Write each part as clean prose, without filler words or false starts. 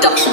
production.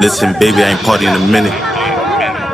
Listen, baby, I ain't partying in a minute.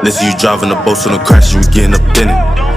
Listen, you driving the boat, so don't crash, you getting up in it.